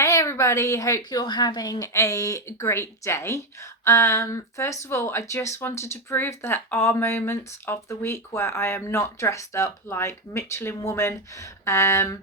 Hey everybody, hope you're having a great day. First of all, I just wanted to prove that are moments of the week where I am not dressed up like Michelin woman and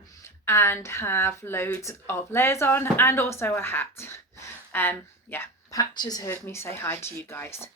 have loads of layers on and also a hat. Yeah, Pat just heard me say hi to you guys.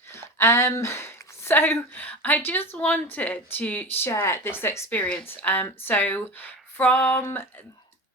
So I just wanted to share this experience. So from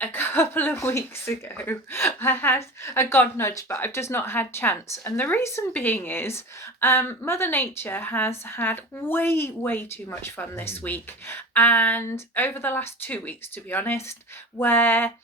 a couple of weeks ago I had a god nudge, but I've just not had chance, and the reason being is Mother Nature has had way too much fun this week and over the last 2 weeks, to be honest, where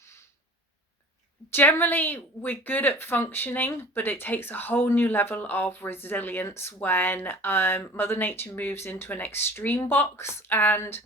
generally we're good at functioning, but it takes a whole new level of resilience when Mother Nature moves into an extreme box. And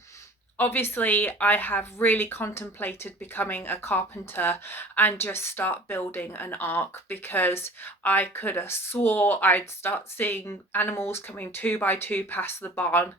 obviously I have really contemplated becoming a carpenter and just start building an ark, because I could have swore I'd start seeing animals coming 2 by 2 past the barn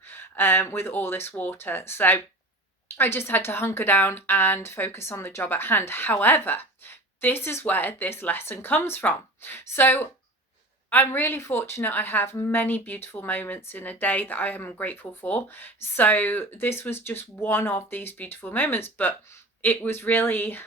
with all this water. So I just had to hunker down and focus on the job at hand. However, this is where this lesson comes from. So I'm really fortunate. I have many beautiful moments in a day that I am grateful for. So this was just one of these beautiful moments, but it was really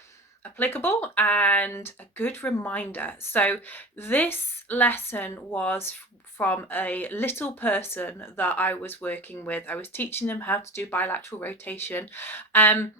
applicable and a good reminder. So this lesson was from a little person that I was working with. I was teaching them how to do bilateral rotation. And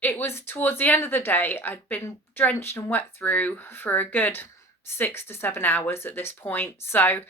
it was towards the end of the day. I'd been drenched and wet through for a good 6 to 7 hours at this point. So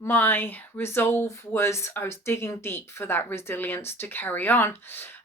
my resolve was I was digging deep for that resilience to carry on.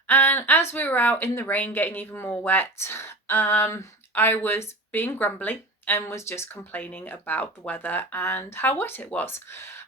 And as we were out in the rain getting even more wet, I was being grumbly and was just complaining about the weather and how wet it was.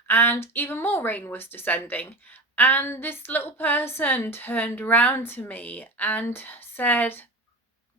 And even more rain was descending. And this little person turned around to me and said,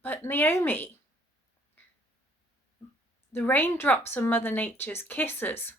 "But Naomi, the raindrops are Mother Nature's kisses."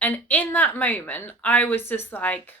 And in that moment, I was just like,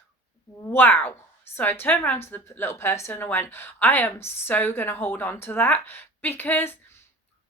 wow. So I turned around to the little person and went, I am so going to hold on to that, because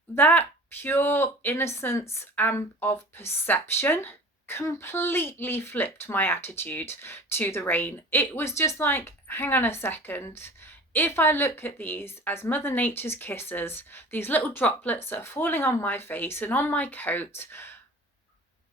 that pure innocence of perception completely flipped my attitude to the rain. It was just like, hang on a second. If I look at these as Mother Nature's kisses, these little droplets that are falling on my face and on my coat,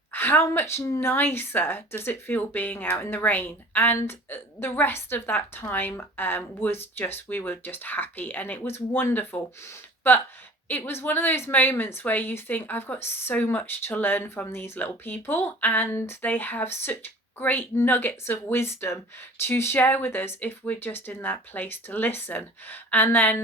how much nicer does it feel being out in the rain? And the rest of that time was just, we were just happy and it was wonderful. But it was one of those moments where you think, I've got so much to learn from these little people, and they have such great nuggets of wisdom to share with us if we're just in that place to listen. And then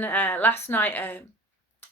last night I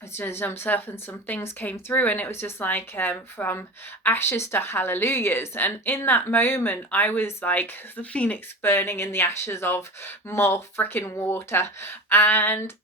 was doing some stuff and some things came through, and it was just like from ashes to hallelujahs. And in that moment I was like the phoenix burning in the ashes of more freaking water. And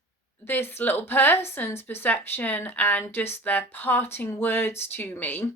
this little person's perception and just their parting words to me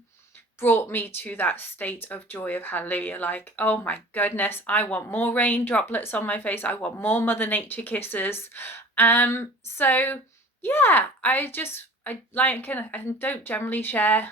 brought me to that state of joy of hallelujah. Like, oh my goodness, I want more rain droplets on my face. I want more Mother Nature kisses. So yeah, I like, I don't generally share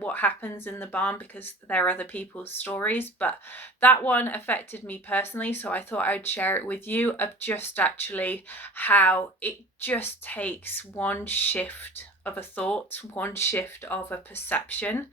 what happens in the barn because they're other people's stories, but that one affected me personally, so I thought I'd share it with you, of just actually how it just takes one shift of a thought, one shift of a perception,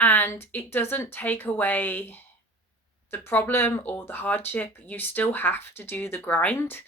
and it doesn't take away the problem or the hardship. You still have to do the grind,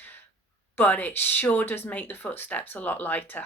but it sure does make the footsteps a lot lighter.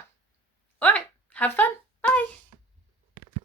All right, have fun.